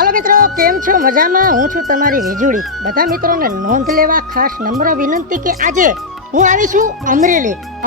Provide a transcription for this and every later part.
હાલો મિત્રો, કેમ છો? મજામાં? હું છું તમારી વીજળી. બધા મિત્રોને નોંધ લેવા ખાસ નમ્ર વિનંતી કે આજે હું આવી છું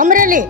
અમરેલી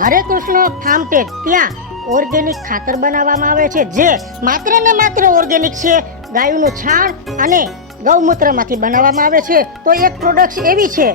હરે કૃષ્ણ ફાર્મટેક. ત્યાં ઓર્ગેનિક ખાતર બનાવવામાં આવે છે જે માત્ર ને માત્ર ઓર્ગેનિક છે. ગાયનું છાણ અને ગૌમૂત્રમાંથી બનાવવામાં આવે છે. તો એક પ્રોડક્ટ એવી છે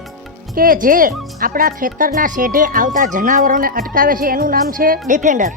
કે જે આપણા ખેતરના શેઢે આવતા જનાવરોને અટકાવે છે, એનું નામ છે ડિફેન્ડર.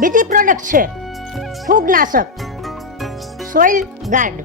બીજી પ્રોડક્ટ છે ફૂગનાશક સોઇલ ગાર્ડ.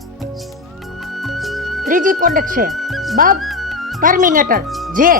ત્રીજી પ્રોડક્ટ છે બબ ટર્મિનેટર જે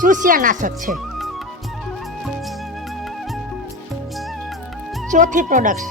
ચૂસિયાનાશક છે. ચોથી પ્રોડક્ટ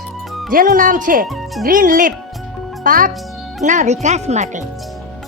જેનું નામ છે ગ્રીન લીફ પાકના વિકાસ માટે.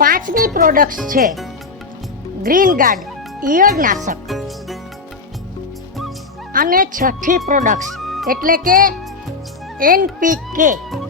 પાંચમી પ્રોડક્ટ છે ગ્રીન ગાર્ડ ઈયળનાશક. અને છઠ્ઠી પ્રોડક્ટ એટલે કે NPK.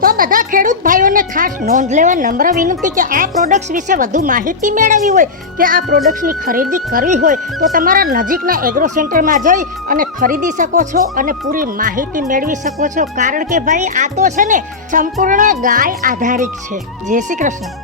તો બધા ખેડૂત ભાઈઓને ખાસ નોંધ લેવા નમ્ર વિનંતી કે આ પ્રોડક્ટ્સ વિશે વધુ માહિતી મેળવવી હોય કે આ પ્રોડક્ટ્સની ખરીદી કરવી હોય તો તમારા નજીકના એગ્રો સેન્ટરમાં જઈ અને ખરીદી શકો છો અને પૂરી માહિતી મેળવી શકો છો. કારણ કે ભાઈ આ તો છે ને સંપૂર્ણ ગાય આધારિત છે. જય શ્રી કૃષ્ણ.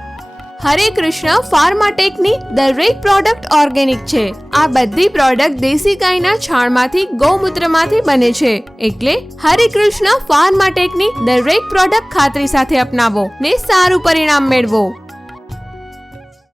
હરે કૃષ્ણ ફાર્માટેકની દરેક પ્રોડક્ટ ઓર્ગેનિક છે. આ બધી પ્રોડક્ટ દેશી ગાયના છાણમાંથી ગૌમૂત્રમાંથી બને છે. એટલે હરે કૃષ્ણ ફાર્માટેકની દરેક પ્રોડક્ટ ખાતરી સાથે અપનાવો ને સારું પરિણામ મેળવો.